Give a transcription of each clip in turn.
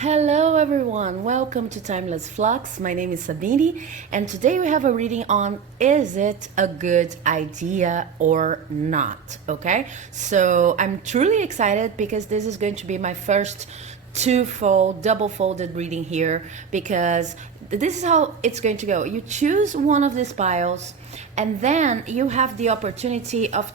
Hello everyone, welcome to Timeless Flux. My name is Sabini and today we have a reading on is it a good idea or not, okay? So I'm truly excited because this is going to be my first two-fold, double-folded reading here because this is how it's going to go. You choose one of these piles and then you have the opportunity of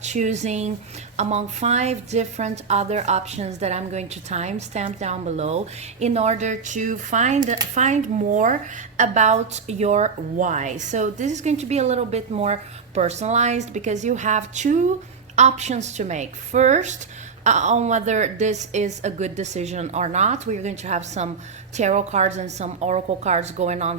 choosing among 5 different other options that I'm going to timestamp down below in order to find more about your why. So this is going to be a little bit more personalized because you have 2 options to make. First, on whether this is a good decision or not. We're going to have some tarot cards and some oracle cards going on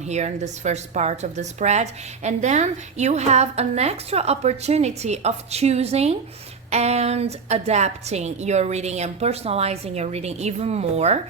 here in this first part of the spread. And then you have an extra opportunity of choosing and adapting your reading and personalizing your reading even more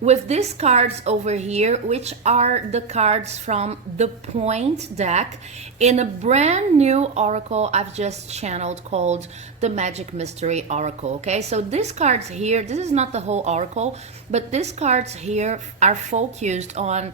with these cards over here, which are the cards from the Point deck in a brand new oracle I've just channeled called the Magic Mystery Oracle. Okay, so these cards here, this is not the whole oracle, but these cards here are focused on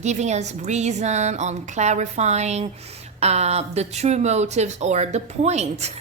giving us reason, on clarifying the true motives or the point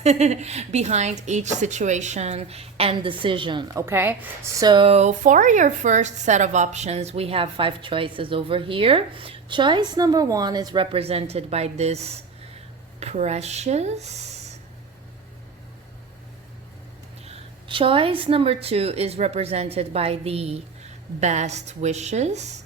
behind each situation and decision. Okay, so for your first set of options, we have 5 choices over here. Choice number 1 is represented by this precious. Choice number 2 is represented by the best wishes.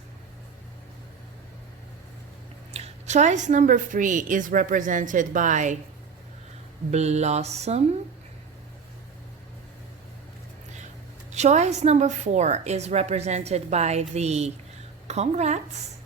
Choice number 3 is represented by Blossom. Choice number 4 is represented by the Congrats.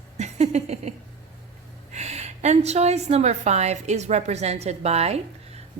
And choice number 5 is represented by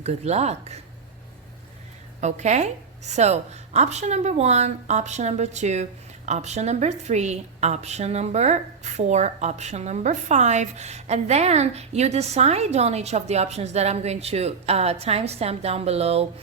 Good Luck. Okay, so option number 1, option number 2, option number 3, option number 4, option number 5, and then you decide on each of the options that I'm going to timestamp down below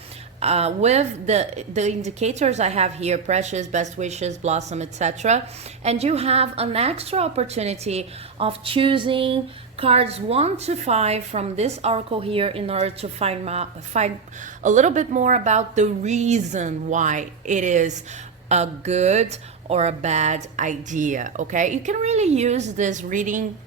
with the indicators I have here: precious, best wishes, blossom, etc. And you have an extra opportunity of choosing cards 1 to 5 from this oracle here in order to find a little bit more about the reason why it is a good or a bad idea. Okay, you can really use this reading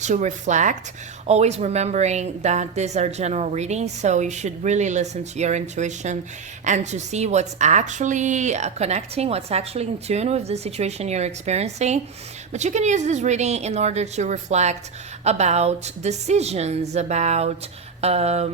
to reflect, always remembering that these are general readings, so you should really listen to your intuition and to see what's actually connecting, what's actually in tune with the situation you're experiencing. But you can use this reading in order to reflect about decisions, about a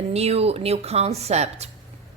new concept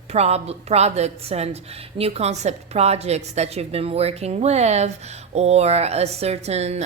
products and new concept projects that you've been working with, or a certain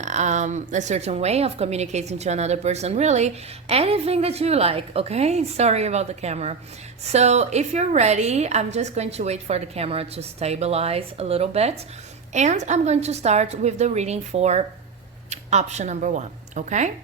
way of communicating to another person. Really anything that you like. Okay, sorry about the camera. So if you're ready, I'm just going to wait for the camera to stabilize a little bit, and I'm going to start with the reading for option number 1. Okay,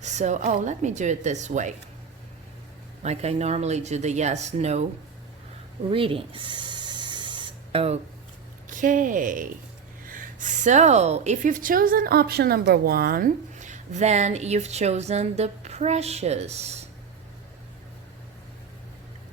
so let me do it this way, like I normally do the yes/no readings. Okay, so if you've chosen option number 1, then you've chosen the precious.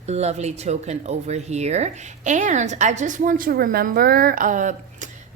Lovely token over here. And I just want to remember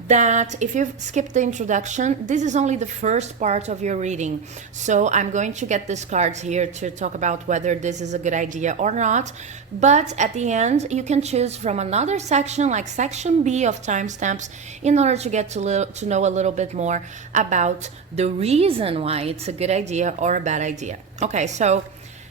that if you've skipped the introduction, this is only the first part of your reading. So I'm going to get these cards here to talk about whether this is a good idea or not. But at the end, you can choose from another section, like section B of timestamps, in order to get to know a little bit more about the reason why it's a good idea or a bad idea. Okay, so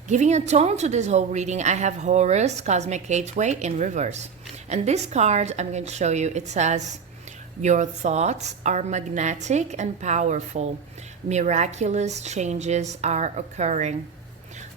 giving a tone to this whole reading, I have Horus, Cosmic Gateway in reverse. And this card I'm going to show you, it says, your thoughts are magnetic and powerful. Miraculous changes are occurring.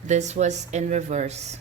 This was in reverse.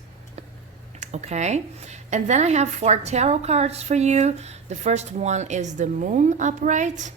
Okay, and then I have 4 tarot cards for you. The first one is the Moon upright.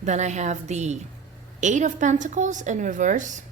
Then I have the 8 of Pentacles in reverse.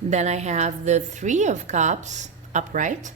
Then I have the 3 of Cups upright.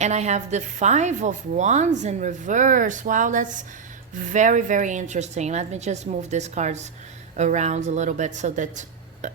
and I have the Five of Wands in reverse. Wow, that's very, very interesting. Let me just move these cards around a little bit so that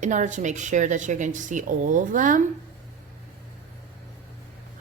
in order to make sure that you're going to see all of them.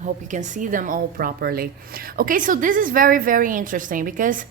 I hope you can see them all properly. Okay, so this is very, very interesting because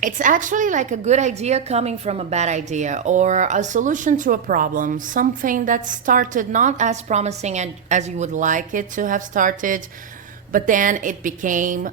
it's actually like a good idea coming from a bad idea, or a solution to a problem, something that started not as promising and as you would like it to have started, but then it became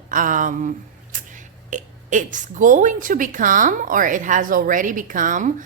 it's going to become, or it has already become,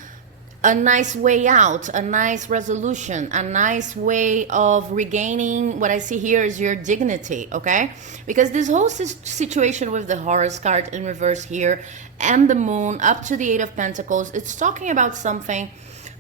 a nice way out, a nice resolution, a nice way of regaining. What I see here is your dignity, okay? Because this whole situation with the Horus card in reverse here and the Moon up to the Eight of Pentacles, it's talking about something,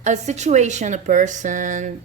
a situation, a person,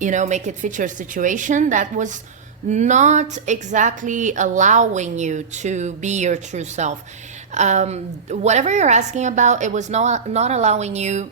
you know, make it fit your situation that was not exactly allowing you to be your true self. Whatever you're asking about, it was not allowing you.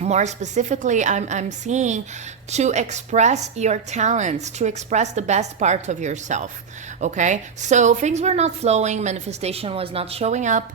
More specifically, I'm seeing to express your talents, to express the best part of yourself. Okay, so things were not flowing, manifestation was not showing up.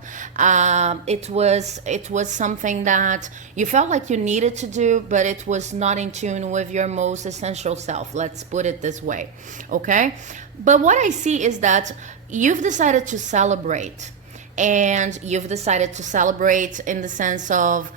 It was something that you felt like you needed to do, but it was not in tune with your most essential self. Let's put it this way. Okay, but what I see is that you've decided to celebrate, and you've decided to celebrate in the sense of,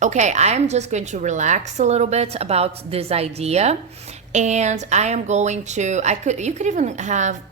okay, I am just going to relax a little bit about this idea, and I am going to, you could even have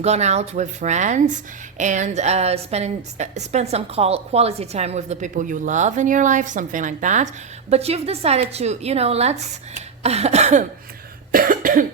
gone out with friends and spend some quality time with the people you love in your life, something like that. But you've decided to, you know, let's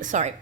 sorry,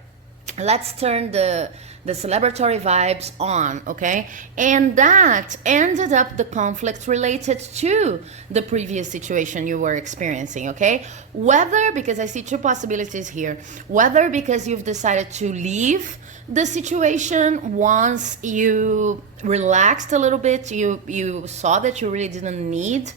let's turn the celebratory vibes on, okay? And that ended up the conflict related to the previous situation you were experiencing, okay? Whether, because I see two possibilities here, whether because you've decided to leave the situation once you relaxed a little bit, you saw that you really didn't need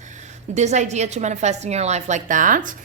this idea to manifest in your life like that,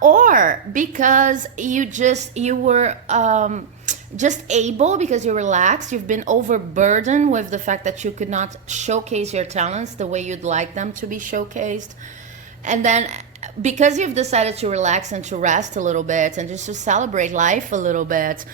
or because you were just able, because you're relaxed, you've been overburdened with the fact that you could not showcase your talents the way you'd like them to be showcased. And then because you've decided to relax and to rest a little bit and just to celebrate life a little bit,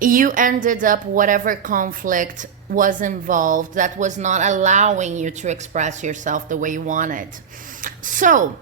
you ended up, whatever conflict was involved, that was not allowing you to express yourself the way you wanted. So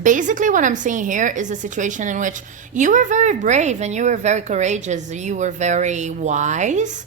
basically what I'm seeing here is a situation in which you were very brave and you were very courageous, you were very wise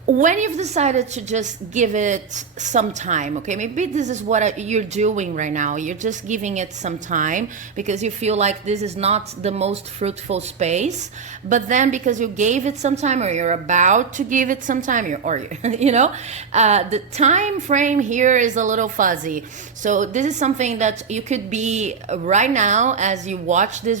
when you've decided to just give it some time. Okay, maybe this is what you're doing right now. You're just giving it some time because you feel like this is not the most fruitful space, but then because you gave it some time, or you're about to give it some time, you know, the time frame here is a little fuzzy. So this is something that you could be right now, as you watch this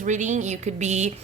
reading, you could be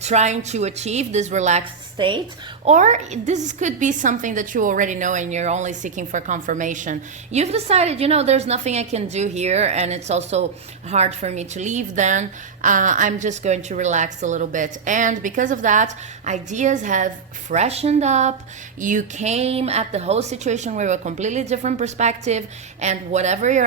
trying to achieve this relaxed state, or this could be something that you already know and you're only seeking for confirmation. You've decided, you know, there's nothing I can do here, and it's also hard for me to leave, then I'm just going to relax a little bit. And because of that, ideas have freshened up. You came at the whole situation with a completely different perspective, and whatever you're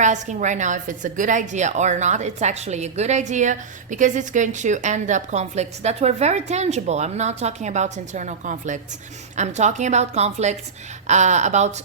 asking right now, if it's a good idea or not, it's actually a good idea, because it's going to end up conflicts that were very tangible. I'm not talking about internal conflicts. I'm talking about conflicts about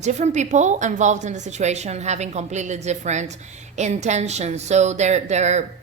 different people involved in the situation having completely different intentions. So their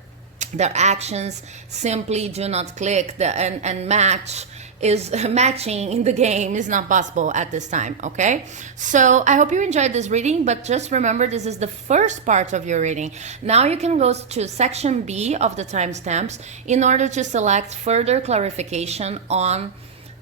actions simply do not click, and matching in the game is not possible at this time. Okay, so I hope you enjoyed this reading, but just remember, this is the first part of your reading. Now you can go to section B of the timestamps in order to select further clarification on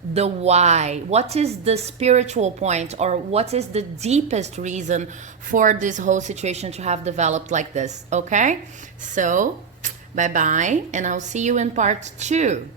the why. What is the spiritual point, or what is the deepest reason for this whole situation to have developed like this? Okay, so bye-bye, and I'll see you in part 2,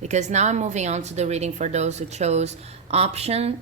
because now I'm moving on to the reading for those who chose option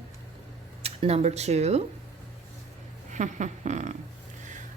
number 2.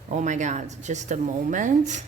Oh my God, just a moment.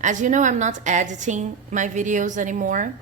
As you know, I'm not editing my videos anymore.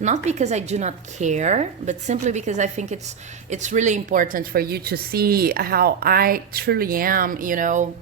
not because I do not care, but simply because I think it's really important for you to see how I truly am, you know,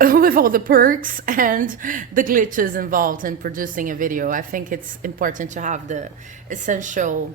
with all the perks and the glitches involved in producing a video. I think it's important to have the essential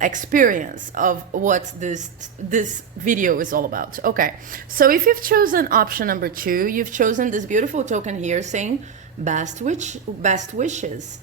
experience of what this video is all about. Okay, so if you've chosen option number 2, you've chosen this beautiful token here saying best wishes.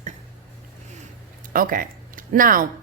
Okay, now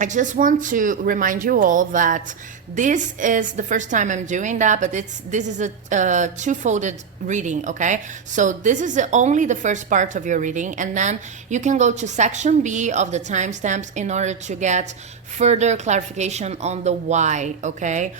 I just want to remind you all that this is the first time I'm doing that, but this is a two-folded reading, okay? So this is only the first part of your reading, and then you can go to section B of the timestamps in order to get further clarification on the why, okay?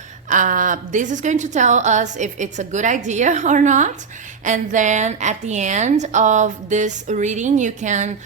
This is going to tell us if it's a good idea or not, and then at the end of this reading, you can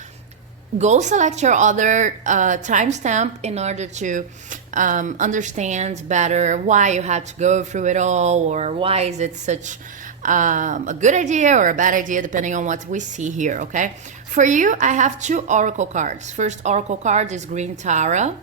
go select your other timestamp in order to understand better why you had to go through it all, or why is it such a good idea or a bad idea, depending on what we see here, okay? For you, I have 2 oracle cards. First oracle card is Green Tara.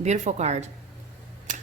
Beautiful card.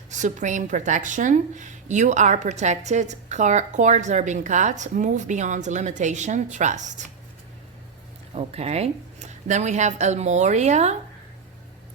Supreme protection. You are protected. Cords are being cut. Move beyond the limitation. Trust. Okay. Then we have El Moria,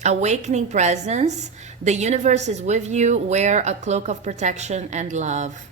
awakening presence. The universe is with you. Wear a cloak of protection and love.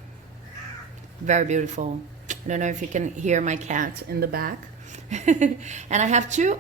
Very beautiful. I don't know if you can hear my cat in the back. And I have two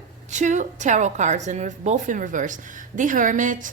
tarot cards, and both in reverse. The Hermit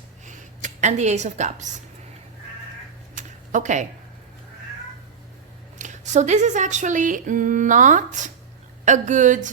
and the Ace of Cups. Okay. So this is actually not a good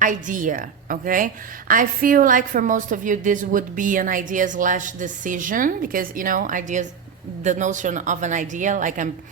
idea, okay? I feel like for most of you this would be an idea / decision, because, you know, ideas, the notion of an idea like I'm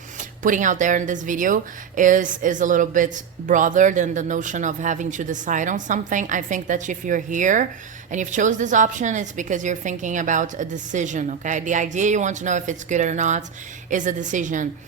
putting out there in this video is a little bit broader than the notion of having to decide on something. I think that if you're here and you've chose this option, it's because you're thinking about a decision, okay? The idea you want to know if it's good or not is a decision.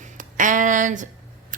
And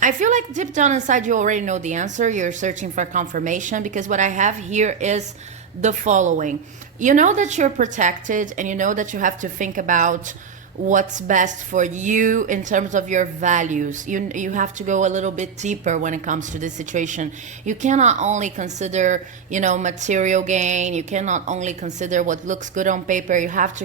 I feel like deep down inside you already know the answer. You're searching for confirmation, because what I have here is the following. You know that you're protected, and you know that you have to think about what's best for you in terms of your values. You have to go a little bit deeper when it comes to this situation. You cannot only consider, you know, material gain. You cannot only consider what looks good on paper. You have to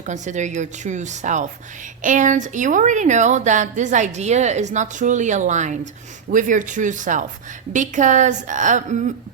consider your true self. And you already know that this idea is not truly aligned with your true self, because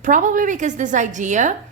probably because this idea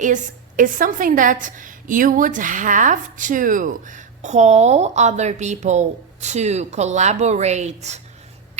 is something that you would have to call other people to collaborate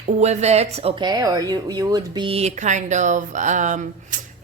with it, okay? Or you would be kind of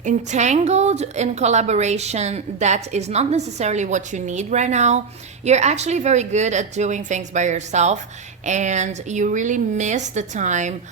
entangled in collaboration that is not necessarily what you need right now. You're actually very good at doing things by yourself, and you really miss the time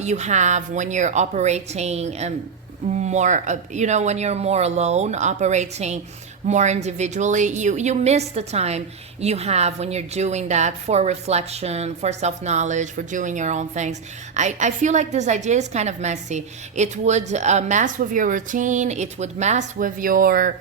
you have when you're operating more, you know, when you're more alone, operating more individually. You miss the time you have when you're doing that for reflection, for self-knowledge, for doing your own things. I feel like this idea is kind of messy. It would mess with your routine. It would mess with your,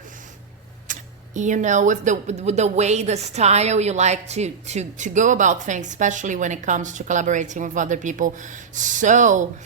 you know, with the way, the style you like to go about things, especially when it comes to collaborating with other people. So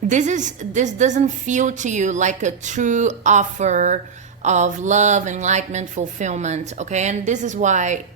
this doesn't feel to you like a true offer of love, enlightenment, fulfillment, okay? And this is why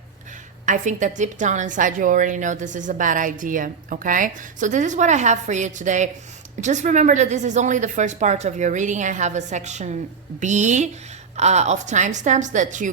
I think that deep down inside you already know this is a bad idea, okay? So this is what I have for you today. Just remember that this is only the first part of your reading. I have a section B of timestamps that you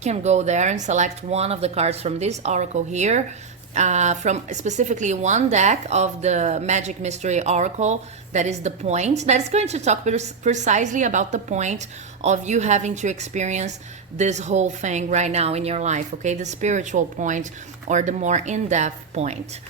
can go there and select one of the cards from this oracle here, from specifically one deck of the Magic Mystery Oracle. That is the point. That is going to talk precisely about the point of you having to experience this whole thing right now in your life, okay? The spiritual point, or the more in-depth point.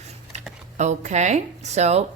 Okay, so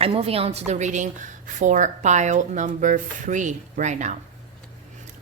I'm moving on to the reading for pile number 3 right now.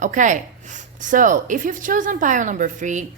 Okay, so if you've chosen pile number 3,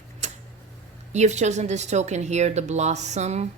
you've chosen this token here, the Blossom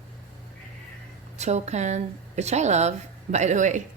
token, which I love, by the way.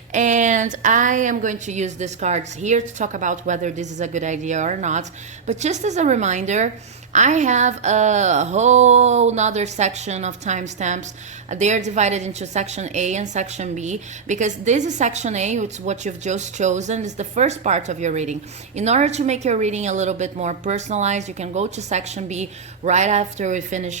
And I am going to use these cards here to talk about whether this is a good idea or not. But just as a reminder, I have a whole nother section of timestamps. They are divided into section A and section B, because this is section A, which is what you've just chosen, is the first part of your reading. In order to make your reading a little bit more personalized, you can go to section B right after we finish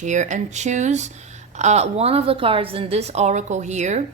here and choose one of the cards in this oracle here,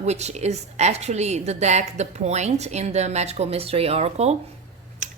which is actually the deck, the point in the Magical Mystery Oracle,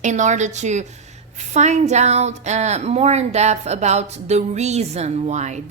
in order to find out more in depth about the reason why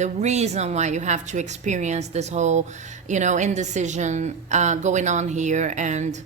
you have to experience this whole, indecision going on here, and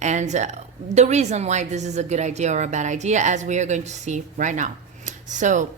the reason why this is a good idea or a bad idea, as we are going to see right now. So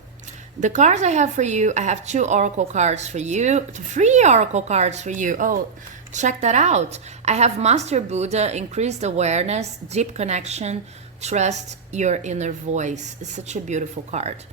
the cards I have for you, I have 2 oracle cards for you, 3 oracle cards for you. Oh, check that out. I have Master Buddha, increased awareness, deep connection, trust your inner voice. It's such a beautiful card.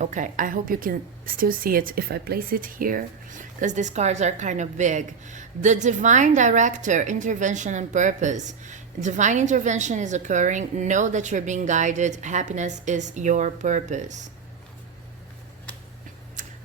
Okay, I hope you can still see it if I place it here, because these cards are kind of big. The Divine Director, intervention and purpose. Divine intervention is occurring. Know that you're being guided. Happiness is your purpose.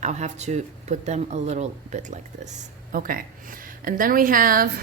I'll have to put them a little bit like this. Okay, and then we have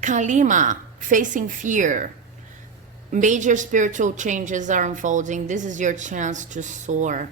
Kalima, facing fear. Major spiritual changes are unfolding. This is your chance to soar.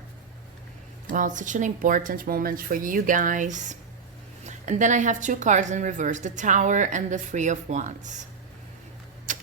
Well, it's such an important moment for you guys. And then I have 2 cards in reverse, the Tower and the Three of Wands.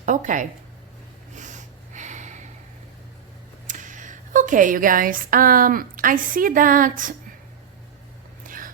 Okay. Okay, you guys. I see that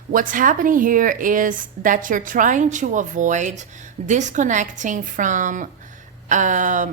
what's happening here is that you're trying to avoid disconnecting from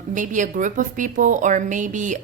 maybe a group of people, or maybe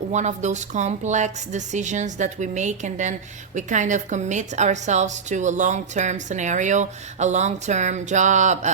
one of those complex decisions that we make, and then we kind of commit ourselves to a long-term scenario, a long-term job,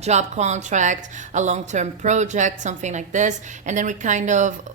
job contract, a long-term project, something like this, and then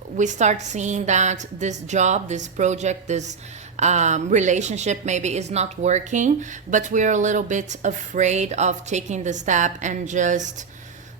we start seeing that this job, this project, this relationship maybe is not working, but we're a little bit afraid of taking the step and just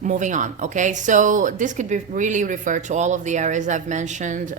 moving on. Okay, so this could be really referred to all of the areas I've mentioned.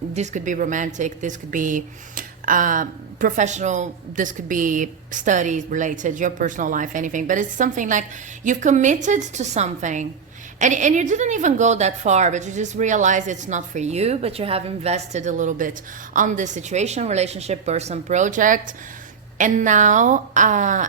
This could be romantic, this could be professional, this could be studies related, your personal life, anything. But it's something like you've committed to something, and you didn't even go that far, but you just realize it's not for you, but you have invested a little bit on this situation, relationship, person, project, and now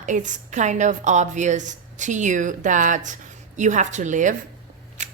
it's kind of obvious to you that you have to live.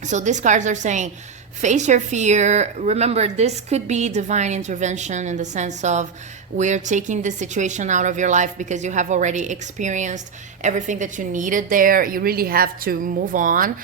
So these cards are saying, face your fear. Remember, this could be divine intervention in the sense of we're taking this situation out of your life because you have already experienced everything that you needed there. You really have to move on.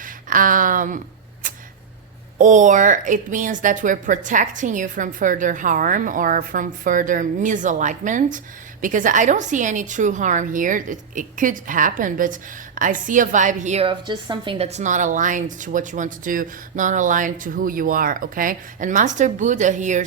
Or it means that we're protecting you from further harm or from further misalignment, because I don't see any true harm here. It could happen, but I see a vibe here of just something that's not aligned to what you want to do, not aligned to who you are, okay? And Master Buddha here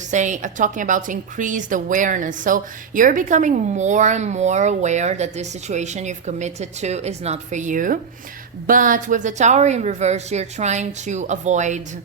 talking about increased awareness. So you're becoming more and more aware that this situation you've committed to is not for you. But with the Tower in reverse, you're trying to avoid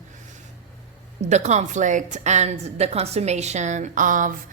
the conflict and the consummation of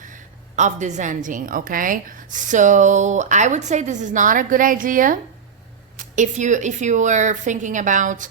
this ending, okay? So I would say this is not a good idea. If you were thinking about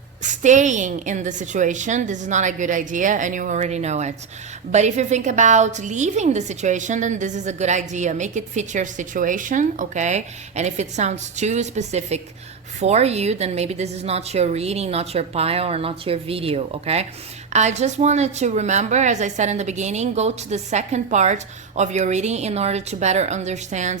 staying in the situation, this is not a good idea, and you already know it. But if you think about leaving the situation, then this is a good idea. Make it fit your situation, okay? And if it sounds too specific for you, then maybe this is not your reading, not your pile, or not your video, okay? I just wanted to remember, as I said in the beginning, go to the second part of your reading in order to better understand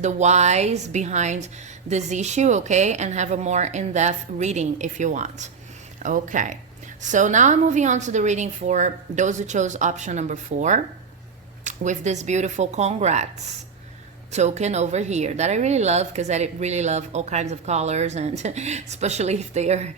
the whys behind this issue, okay? And have a more in-depth reading if you want. Okay, so now I'm moving on to the reading for those who chose option number 4 with this beautiful congrats token over here that I really love, because I really love all kinds of colors, and especially if they are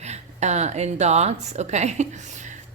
in dots, okay?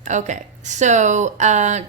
Okay, so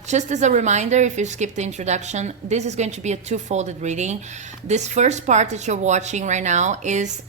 just as a reminder, if you skipped the introduction, this is going to be a two-folded reading. This first part that you're watching right now is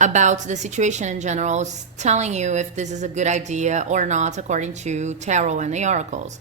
about the situation in general, telling you if this is a good idea or not according to tarot and the oracles.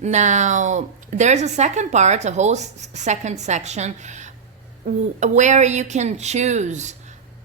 Now, there's a second part, a whole second section, where you can choose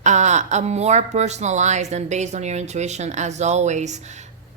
a more personalized and based on your intuition, as always,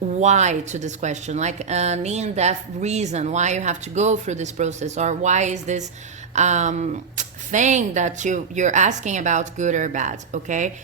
why to this question, like an in-depth reason why you have to go through this process, or why is this thing that you're asking about good or bad. Okay,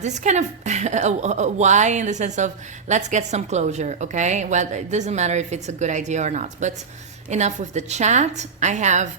this kind of a why, in the sense of let's get some closure. Okay, well, it doesn't matter if it's a good idea or not. But enough with the chat. I have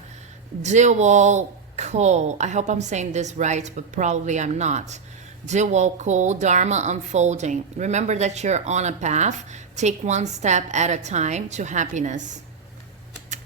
Dewal Cole. I hope I'm saying this right, but probably I'm not. Dewal Cole, Dharma unfolding. Remember that you're on a path. Take one step at a time to happiness.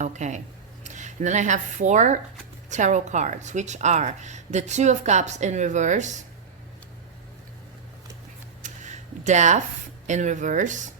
Okay. And then I have 4 tarot cards, which are the Two of Cups in reverse, Death in reverse,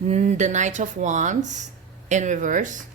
the Knight of Wands in reverse,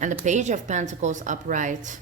and the Page of Pentacles upright.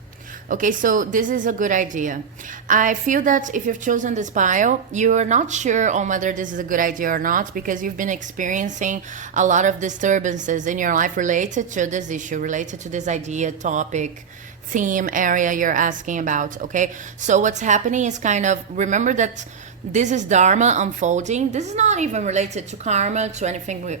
Okay, so this is a good idea. I feel that if you've chosen this pile, you're not sure on whether this is a good idea or not, because you've been experiencing a lot of disturbances in your life related to this issue, related to this idea, topic, theme, area you're asking about. Okay, so what's happening is kind of, remember that this is Dharma unfolding. This is not even related to karma, to anything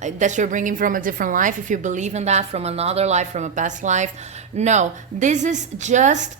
that you're bringing from a different life, if you believe in that, from another life, from a past life. No, this is just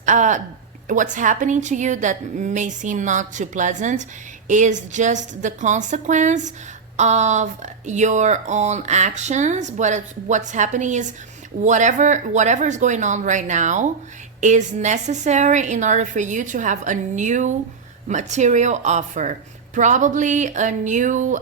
what's happening to you that may seem not too pleasant is just the consequence of your own actions. But what's happening is whatever is going on right now is necessary in order for you to have a new material offer, probably a new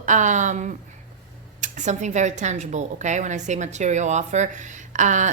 something very tangible. Okay, when I say material offer,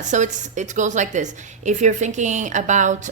so it goes like this. If you're thinking about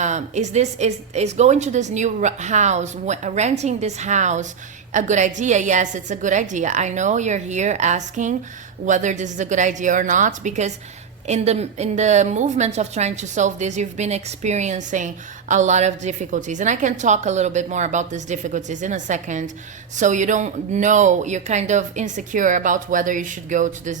is going to this new house, renting this house, a good idea? Yes, it's a good idea. I know you're here asking whether this is a good idea or not, because in the movement of trying to solve this, you've been experiencing a lot of difficulties, and I can talk a little bit more about these difficulties in a second. So you don't know, you're kind of insecure about whether you should go to this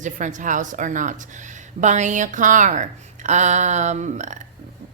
different house or not. Buying a car,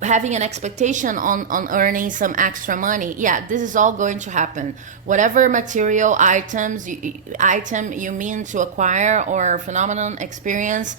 having an expectation on earning some extra money. Yeah, this is all going to happen. Whatever material item you mean to acquire, or phenomenon, experience,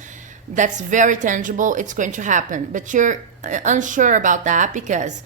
that's very tangible, it's going to happen. But you're unsure about that because,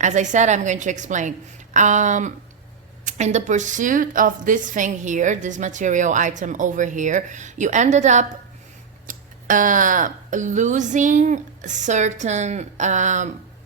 as I said, I'm going to explain. In the pursuit of this thing here, this material item over here, you ended up losing certain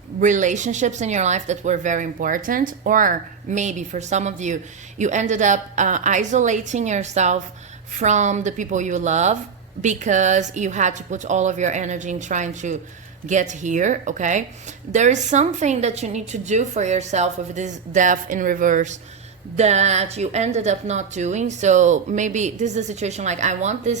relationships in your life that were very important, or maybe for some of you, you ended up isolating yourself from the people you love because you had to put all of your energy in trying to get here. Okay, there is something that you need to do for yourself with this death in reverse that you ended up not doing. So maybe this is a situation like, I want this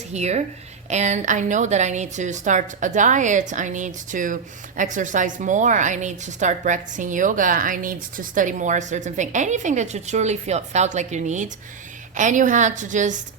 here, and I know that I need to start a diet, I need to exercise more, I need to start practicing yoga, I need to study more a certain thing, anything that you truly felt like you need, and you had to just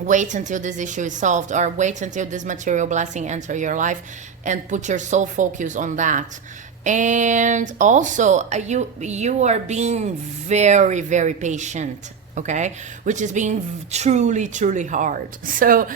wait until this issue is solved, or wait until this material blessing enter your life and put your sole focus on that. And also you are being very, very patient, okay, which is being truly hard. So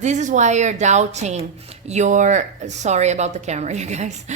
this is why you're doubting your, sorry about the camera, you guys,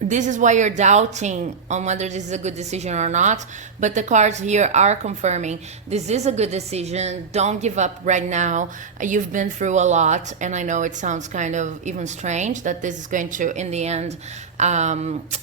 this is why you're doubting on whether this is a good decision or not. But the cards here are confirming this is a good decision. Don't give up right now. You've been through a lot, and I know it sounds kind of even strange that this is going to, in the end,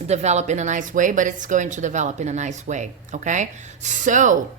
develop in a nice way, but it's going to develop in a nice way. Okay, so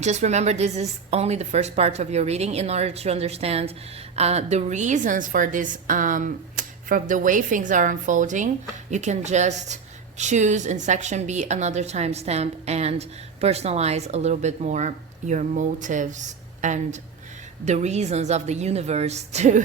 just remember, this is only the first part of your reading. In order to understand the reasons for this, from the way things are unfolding, you can just choose in section B another timestamp and personalize a little bit more your motives and the reasons of the universe to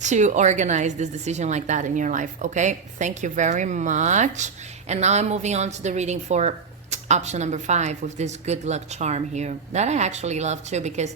to organize this decision like that in your life. Okay, thank you very much. And now I'm moving on to the reading for option number 5 with this good luck charm here that I actually love too, because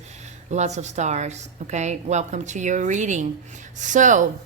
lots of stars. Okay, welcome to your reading. So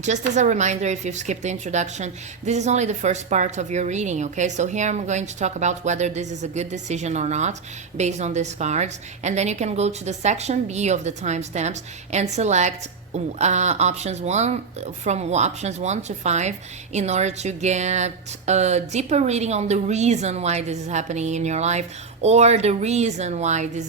just as a reminder, if you've skipped the introduction, this is only the first part of your reading, okay? So here I'm going to talk about whether this is a good decision or not based on these cards. And then you can go to the section B of the timestamps and select options 1 from options 1 to 5 in order to get a deeper reading on the reason why this is happening in your life, or the reason why this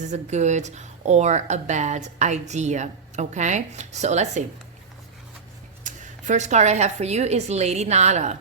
is a good or a bad idea, okay? So let's see. First card I have for you is Lady Nada,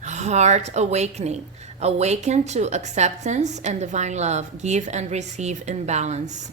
Heart Awakening. Awaken to acceptance and divine love. Give and receive in balance.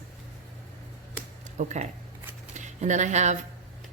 Okay. And then I have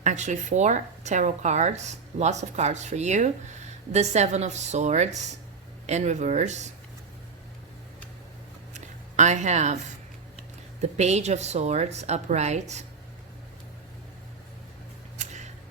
actually 4 tarot cards. Lots of cards for you. The 7 of Swords in reverse. I have the Page of Swords upright.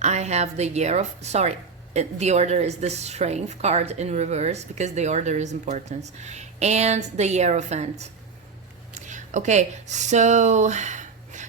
I have the the order is the Strength card in reverse, because the order is important. And the Hierophant. Okay, so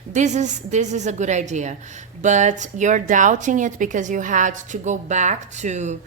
this is a good idea, but you're doubting it because you had to go back to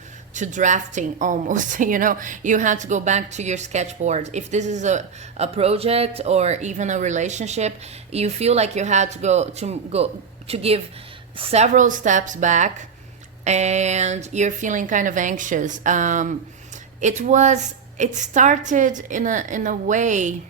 drafting almost. You know, you had to go back to your sketchboard. If this is a project or even a relationship, you feel like you had to go to give several steps back, and you're feeling kind of anxious. It started in a way.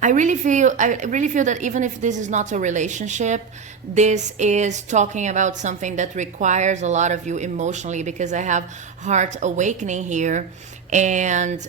I really feel that even if this is not a relationship, this is talking about something that requires a lot of you emotionally, because I have Heart Awakening here, and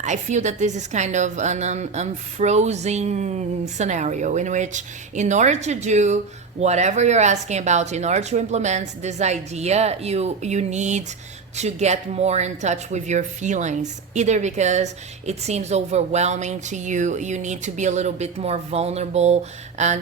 I feel that this is kind of an unfrozen scenario in which, in order to do whatever you're asking about, in order to implement this idea, you need to get more in touch with your feelings, either because it seems overwhelming to you, you need to be a little bit more vulnerable.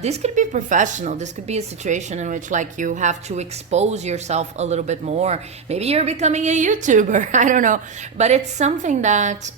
This could be professional, this could be a situation in which like you have to expose yourself a little bit more. Maybe you're becoming a YouTuber, I don't know, but it's something that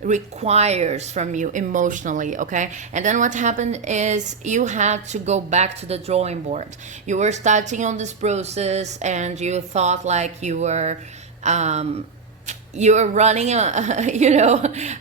requires from you emotionally, okay? And then what happened is you had to go back to the drawing board. You were starting on this process, and you thought like you were running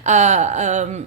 a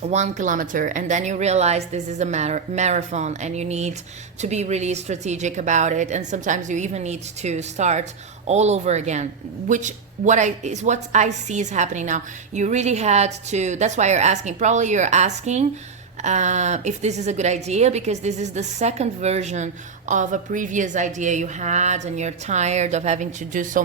1 kilometer, and then you realize this is a marathon, and you need to be really strategic about it, and sometimes you even need to start all over again, which what I see is happening now. You really had to, that's why you're asking, probably you're asking if this is a good idea, because this is the second version of a previous idea you had, and you're tired of having to do so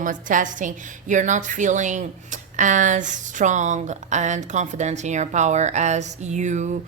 much testing. You're not feeling as strong and confident in your power as you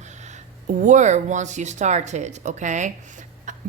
were once you started, okay?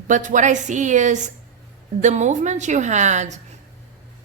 But what I see is the movement you had,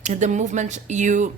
the movement you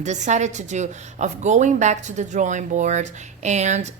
decided to do of going back to the drawing board and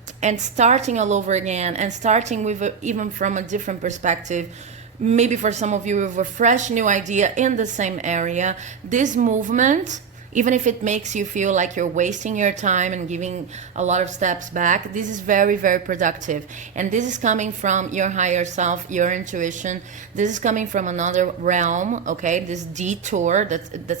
starting all over again, and starting with even from a different perspective, maybe for some of you with a fresh new idea in the same area. This movement, even if it makes you feel like you're wasting your time and giving a lot of steps back, this is very, very productive. And this is coming from your higher self, your intuition. This is coming from another realm, okay? This detour, that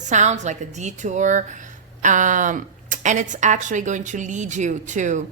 sounds like a detour. And it's actually going to lead you to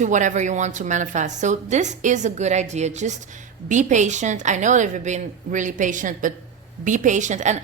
whatever you want to manifest. So this is a good idea. Just be patient. I know that you've been really patient, but be patient. And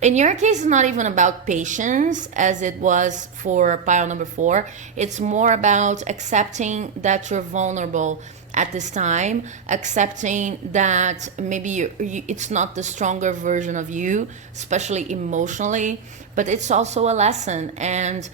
in your case, it's not even about patience as it was for pile number 4. It's more about accepting that you're vulnerable at this time, accepting that maybe it's not the stronger version of you, especially emotionally, but it's also a lesson. And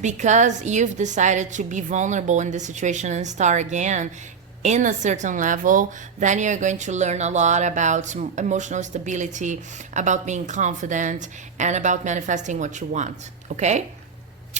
because you've decided to be vulnerable in this situation and start again in a certain level, then you're going to learn a lot about emotional stability, about being confident, and about manifesting what you want, okay?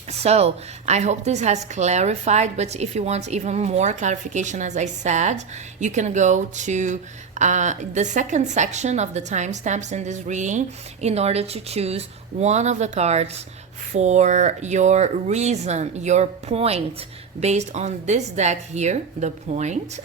So I hope this has clarified, but if you want even more clarification, as I said, you can go to the second section of the timestamps in this reading in order to choose one of the cards for your reason, your point, based on this deck here, the point,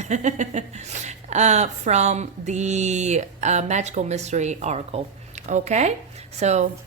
from the Magical Mystery Oracle. Okay, so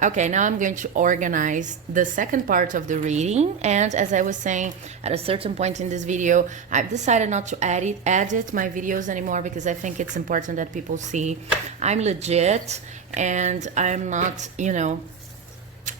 okay, now I'm going to organize the second part of the reading. And as I was saying, at a certain point in this video, I've decided not to edit my videos anymore, because I think it's important that people see I'm legit and I'm not, you know,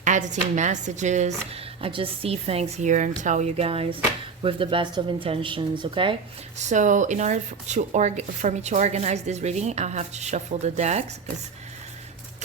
editing messages. I just see things here and tell you guys with the best of intentions, okay? So in order for me to organize this reading, I'll have to shuffle the decks, because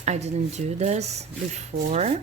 I didn't do this before.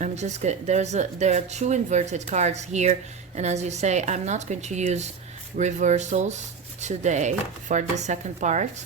I'm just good. There are two inverted cards here, and as you say, I'm not going to use reversals today for the second part.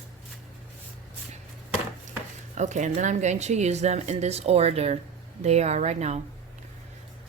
Okay, and then I'm going to use them in this order they are right now.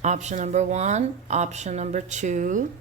Option number 1, option number 2.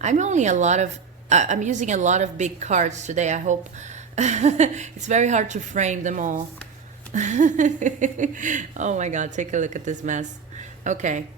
I'm using a lot of big cards today. I hope it's very hard to frame them all. Oh my God, take a look at this mess. Okay,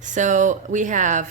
so we have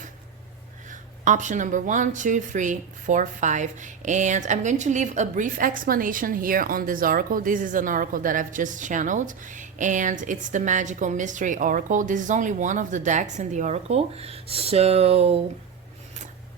option number 1, 2, 3, 4, 5, and I'm going to leave a brief explanation here on this oracle. This is an oracle that I've just channeled, and it's the Magical Mystery Oracle. This is only one of the decks in the oracle, so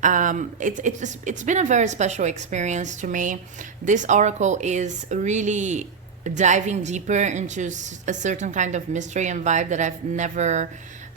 it's been a very special experience to me. This oracle is really diving deeper into a certain kind of mystery and vibe that I've never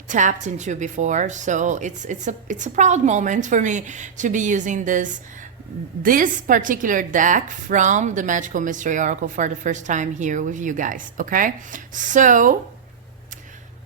tapped into before. So it's a proud moment for me to be using this particular deck from the Magical Mystery Oracle for the first time here with you guys. Okay, so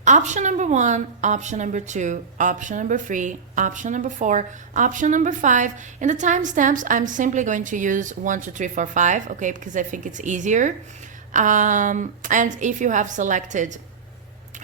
option number 1, option number 2, option number 3, option number 4, option number 5. In the timestamps, I'm simply going to use 1, 2, 3, 4, 5, okay, because I think it's easier. And if you have selected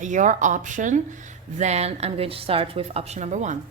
your option, then I'm going to start with option number 1.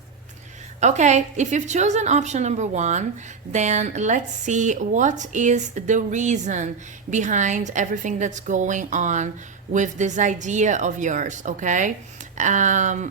Okay, if you've chosen option number 1, then let's see what is the reason behind everything that's going on with this idea of yours, okay? Okay,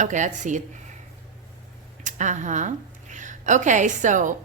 let's see it. Okay, so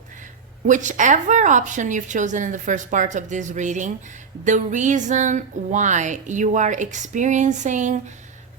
whichever option you've chosen in the first part of this reading, the reason why you are experiencing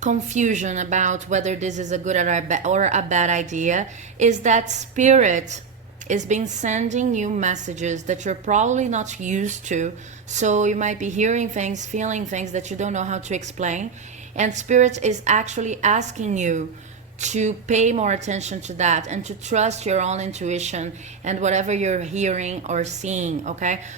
confusion about whether this is a good or a bad idea is that Spirit is been sending you messages that you're probably not used to. So you might be hearing things, feeling things that you don't know how to explain, and Spirit is actually asking you to pay more attention to that and to trust your own intuition and whatever you're hearing or seeing, okay?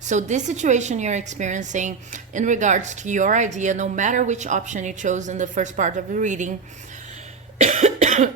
So this situation you're experiencing in regards to your idea, no matter which option you chose in the first part of the reading,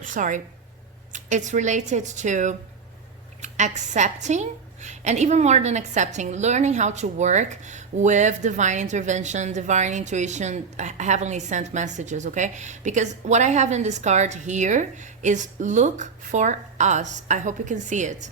sorry, it's related to accepting, and even more than accepting, learning how to work with divine intervention, divine intuition, heavenly sent messages, okay? Because what I have in this card here is look for us. I hope you can see it.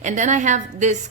And then I have this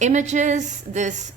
images, this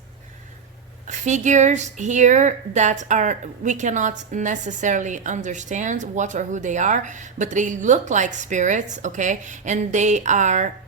figures here that are, we cannot necessarily understand what or who they are, but they look like spirits, okay? And they are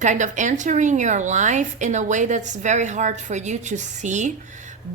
kind of entering your life in a way that's very hard for you to see,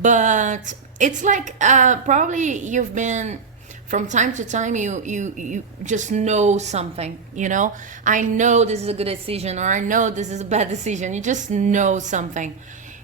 but it's like probably you've been, from time to time, you just know something, you know, I know this is a good decision, or I know this is a bad decision. You just know something,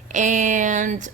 and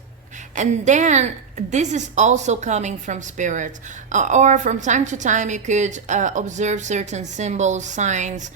then this is also coming from Spirit, or from time to time you could observe certain symbols, signs,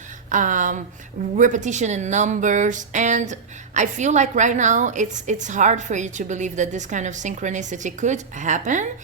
repetition in numbers, and I feel like right now it's hard for you to believe that this kind of synchronicity could happen,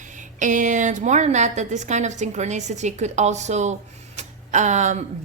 and more than that this kind of synchronicity could also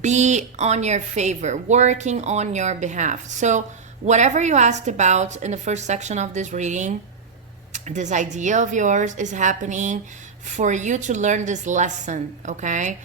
be on your favor, working on your behalf. So whatever you asked about in the first section of this reading, this idea of yours is happening for you to learn this lesson, okay?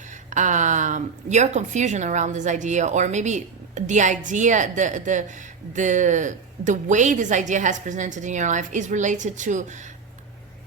Your confusion around this idea, or maybe the idea, the way this idea has presented in your life is related to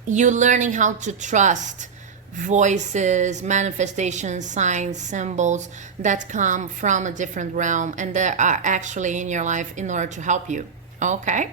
you learning how to trust voices, manifestations, signs, symbols that come from a different realm and that are actually in your life in order to help you, okay?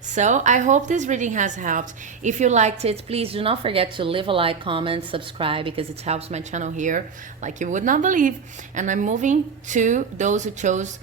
So I hope this reading has helped. If you liked it, please do not forget to leave a like, comment, subscribe, because it helps my channel here like you would not believe. And I'm moving to those who chose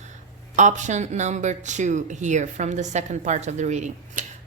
option number 2 here from the second part of the reading.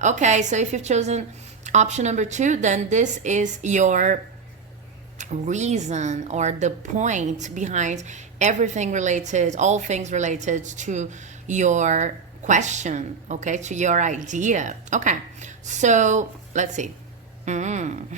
Okay, so if you've chosen option number 2, then this is your reason or the point behind everything related, all things related to your question, okay, to your idea. Okay, so let's see. I'm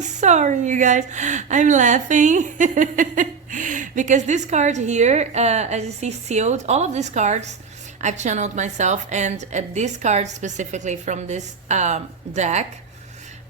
sorry, you guys, I'm laughing because this card here, as you see, sealed. All of these cards I've channeled myself, and this card specifically from this deck,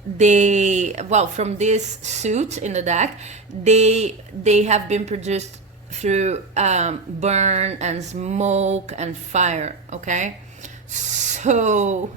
from this suit in the deck, they have been produced through burn and smoke and fire, okay? So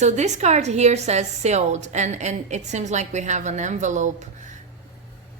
this card here says sealed, and it seems like we have an envelope,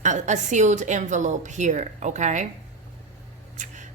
a sealed envelope here, okay?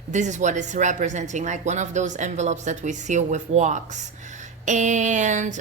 This is what it's representing, like one of those envelopes that we seal with wax. And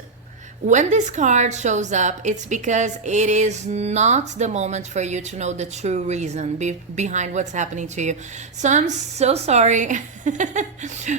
when this card shows up, it's because it is not the moment for you to know the true reason behind what's happening to you. So I'm so sorry.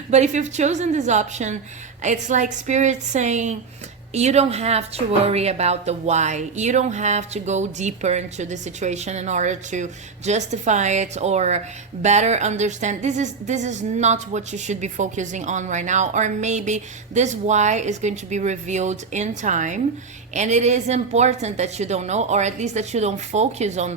But if you've chosen this option, it's like Spirit saying, you don't have to worry about the why. You don't have to go deeper into the situation in order to justify it or better understand. This is not what you should be focusing on right now. Or maybe this why is going to be revealed in time, and it is important that you don't know, or at least that you don't focus on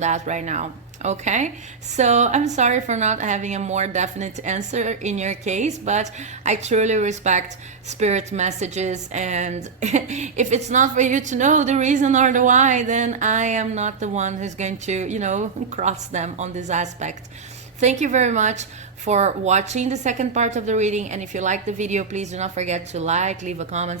that right now. Okay, so I'm sorry for not having a more definite answer in your case, but I truly respect Spirit messages, and if it's not for you to know the reason or the why, then I am not the one who's going to, cross them on this aspect. Thank you very much for watching the second part of the reading, and if you like the video, please do not forget to like, leave a comment,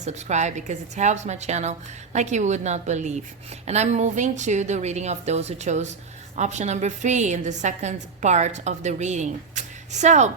subscribe, because it helps my channel like you would not believe. And I'm moving to the reading of those who chose option number 3 in the second part of the reading. So,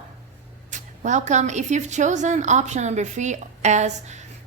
welcome. If you've chosen option number 3 as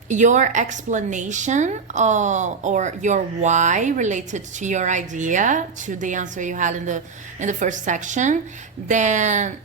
your explanation or your why related to your idea, to the answer you had in the first section, then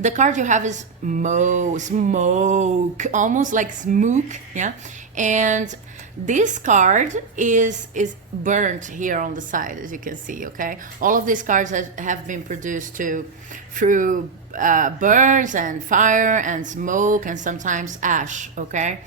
the card you have is smoke, almost like smoke, yeah. And this card is burnt here on the side, as you can see, okay? All of these cards have been produced through burns and fire and smoke and sometimes ash, okay?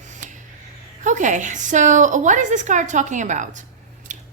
Okay, so what is this card talking about?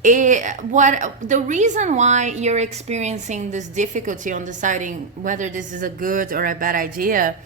The reason why you're experiencing this difficulty on deciding whether this is a good or a bad idea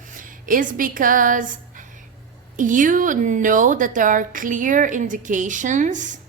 is because you know that there are clear indications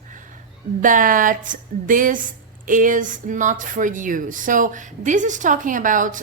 that this is not for you. So this is talking about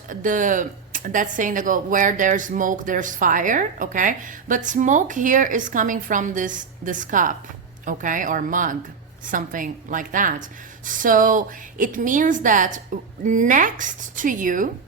that saying that go, where there's smoke, there's fire, okay? But smoke here is coming from this cup, okay, or mug, something like that. So it means that next to you,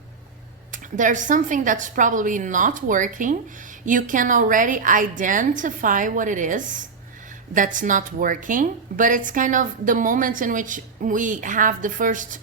there's something that's probably not working. You can already identify what it is that's not working, but it's kind of the moment in which we have the first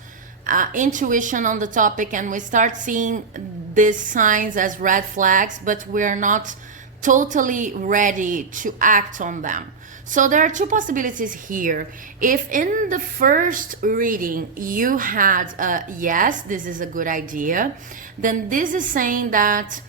intuition on the topic, and we start seeing these signs as red flags, but we're not totally ready to act on them. So there are two possibilities here. If in the first reading you had yes, this is a good idea, then this is saying that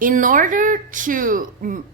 in order to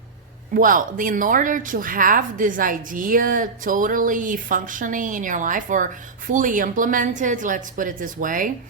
have this idea totally functioning in your life or fully implemented, let's put it this way,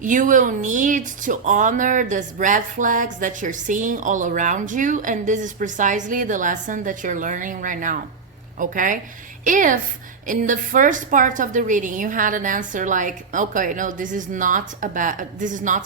you will need to honor these red flags that you're seeing all around you, and this is precisely the lesson that you're learning right now. Okay, if in the first part of the reading you had an answer like, okay, no, this is not a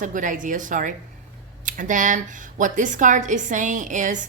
good idea, sorry, and then what this card is saying is,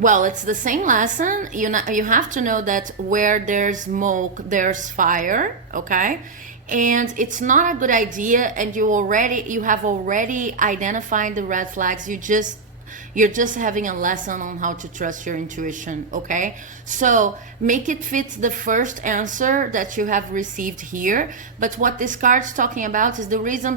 well, it's the same lesson. You have to know that where there's smoke, there's fire, okay? And it's not a good idea, and you have already identified the red flags. You're just having a lesson on how to trust your intuition, okay? So make it fit the first answer that you have received here. But what this card's talking about is the reason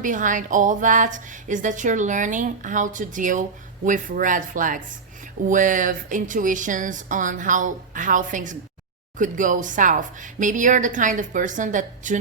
behind all that is that you're learning how to deal with red flags, with intuitions on how things could go south. Maybe you're the kind of person that does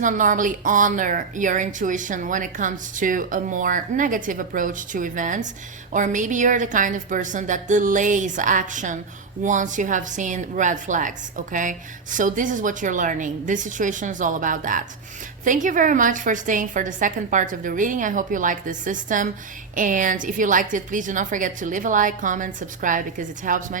not normally honor your intuition when it comes to a more negative approach to events, or maybe you're the kind of person that delays action once you have seen red flags, okay? So this is what you're learning. This situation is all about that. Thank you very much for staying for the second part of the reading. I hope you like this system, and if you liked it, please do not forget to leave a like, comment, subscribe, because it helps my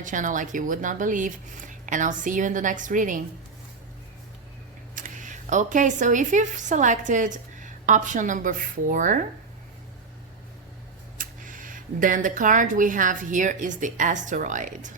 channel like you would not believe, and I'll see you in the next reading. Okay, so if you've selected option number 4, then the card we have here is the asteroid.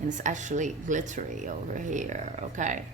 And it's actually glittery over here, okay?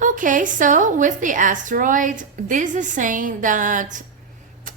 Okay, so with the asteroid, this is saying that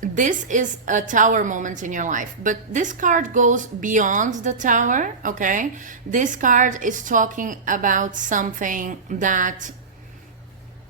this is a tower moment in your life, but this card goes beyond the tower, okay? This card is talking about something that,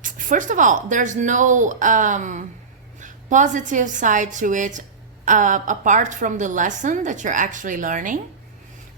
first of all, there's no positive side to it apart from the lesson that you're actually learning,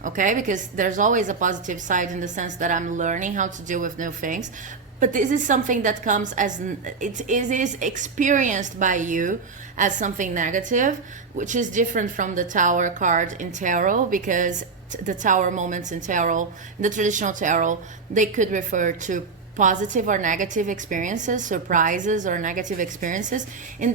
okay? Because there's always a positive side in the sense that I'm learning how to deal with new things. But this is something that comes as, it is experienced by you as something negative, which is different from the tower card in tarot, because the tower moments in tarot, the traditional tarot, they could refer to positive or negative experiences, surprises or negative experiences. In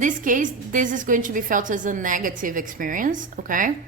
this case, this is going to be felt as a negative experience, okay?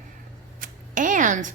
And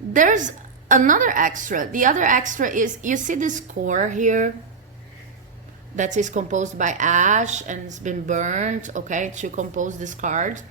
there's another extra. The other extra is, you see this core here that is composed by ash and it's been burned, okay, to compose this card.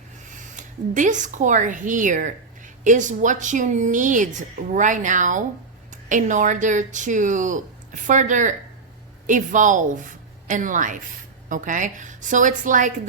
This core here is what you need right now in order to further evolve in life, okay? So it's like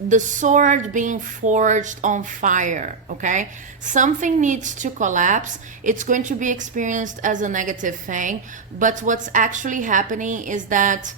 the sword being forged on fire, okay? Something needs to collapse. It's going to be experienced as a negative thing, but what's actually happening is that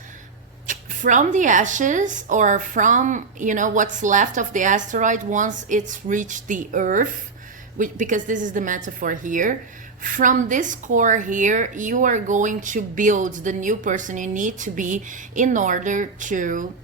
from the ashes, or from, you know, what's left of the asteroid once it's reached the earth, because this is the metaphor here, from this core here, you are going to build the new person you need to be in order to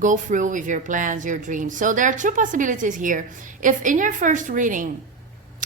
go through with your plans, your dreams. So there are two possibilities here. If in your first reading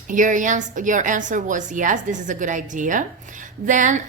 your answer was yes, this is a good idea, then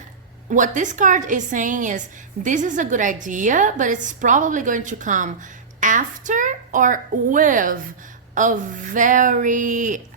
what this card is saying is this is a good idea, but it's probably going to come after or with a very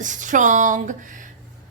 strong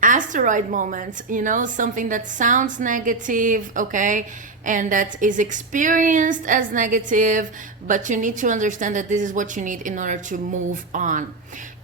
asteroid moment, you know, something that sounds negative, okay, and that is experienced as negative, but you need to understand that this is what you need in order to move on.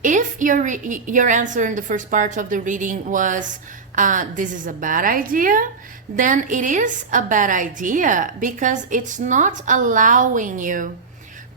If your answer in the first part of the reading was this is a bad idea, then it is a bad idea because it's not allowing you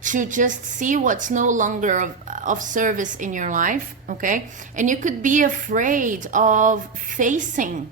to just see what's no longer of service in your life, okay? And you could be afraid of facing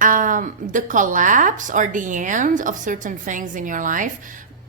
the collapse or the end of certain things in your life,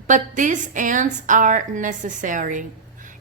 but these ends are necessary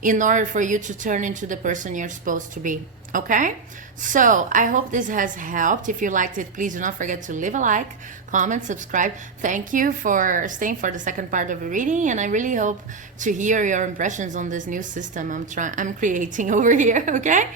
in order for you to turn into the person you're supposed to be, okay? So I hope this has helped. If you liked it, please do not forget to leave a like, comment, subscribe. Thank you for staying for the second part of the reading, and I really hope to hear your impressions on this new system I'm creating over here, okay?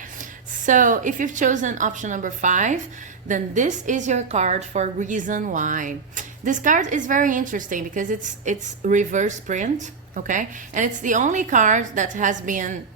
So if you've chosen option number 5, then this is your card for reason why. This card is very interesting because it's reverse print, okay? And it's the only card that has been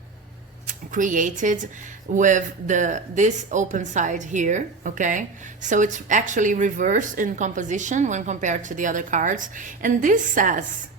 created with this open side here, okay? So it's actually reverse in composition when compared to the other cards. And this says,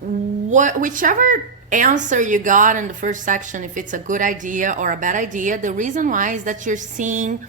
whichever answer you got in the first section, if it's a good idea or a bad idea, the reason why is that you're seeing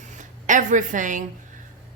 everything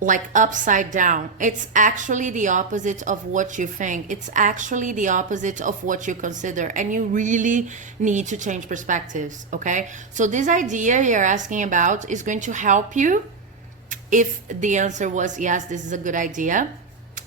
like upside down. It's actually the opposite of what you think. It's actually the opposite of what you consider, and you really need to change perspectives, okay? So this idea you're asking about is going to help you. If the answer was yes, this is a good idea,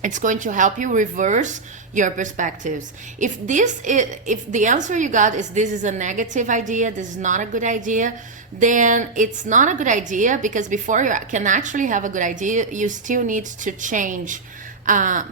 it's going to help you reverse your perspectives. If the answer you got is this is a negative idea, this is not a good idea, then it's not a good idea, because before you can actually have a good idea, you still need to change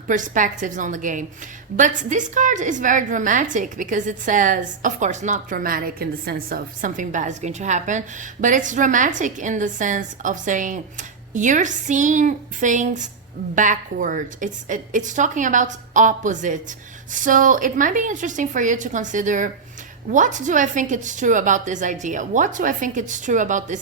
perspectives on the game. But this card is very dramatic because it says, of course, not dramatic in the sense of something bad is going to happen, but it's dramatic in the sense of saying you're seeing things backward. It's talking about opposite. So it might be interesting for you to consider, what do I think it's true about this idea? What do I think it's true about this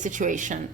situation?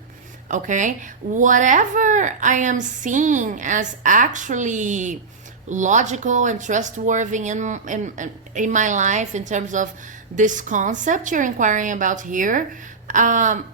Okay, whatever I am seeing as actually logical and trustworthy in my life in terms of this concept you're inquiring about here,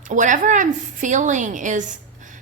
whatever I'm feeling is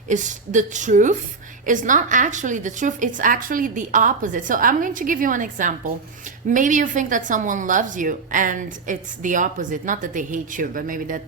the truth, is not actually the truth. It's actually the opposite. So I'm going to give you an example. Maybe you think that someone loves you and it's the opposite. Not that they hate you, but maybe that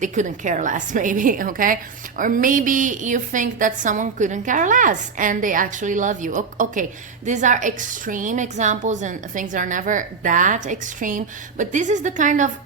they couldn't care less, maybe, okay? Or maybe you think that someone couldn't care less and they actually love you. Okay, these are extreme examples and things are never that extreme, but this is the kind of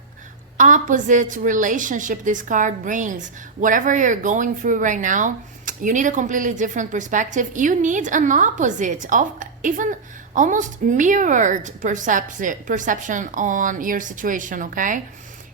opposite relationship this card brings. Whatever you're going through right now, you need a completely different perspective. You need an opposite of even almost mirrored perception on your situation, okay?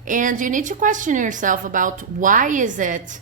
And you need to question yourself about why is it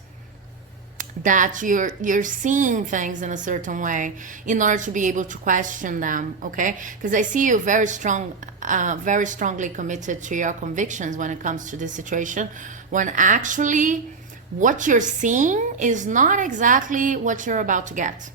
that you're seeing things in a certain way in order to be able to question them, okay? Because I see you very strongly committed to your convictions when it comes to this situation, when actually what you're seeing is not exactly what you're about to get.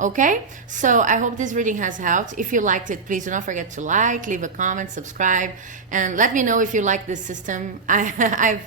Okay, so I hope this reading has helped. If you liked it, please do not forget to like, leave a comment, subscribe, and let me know if you like this system I've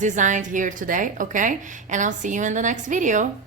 designed here today, okay? And I'll see you in the next video.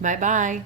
Bye bye.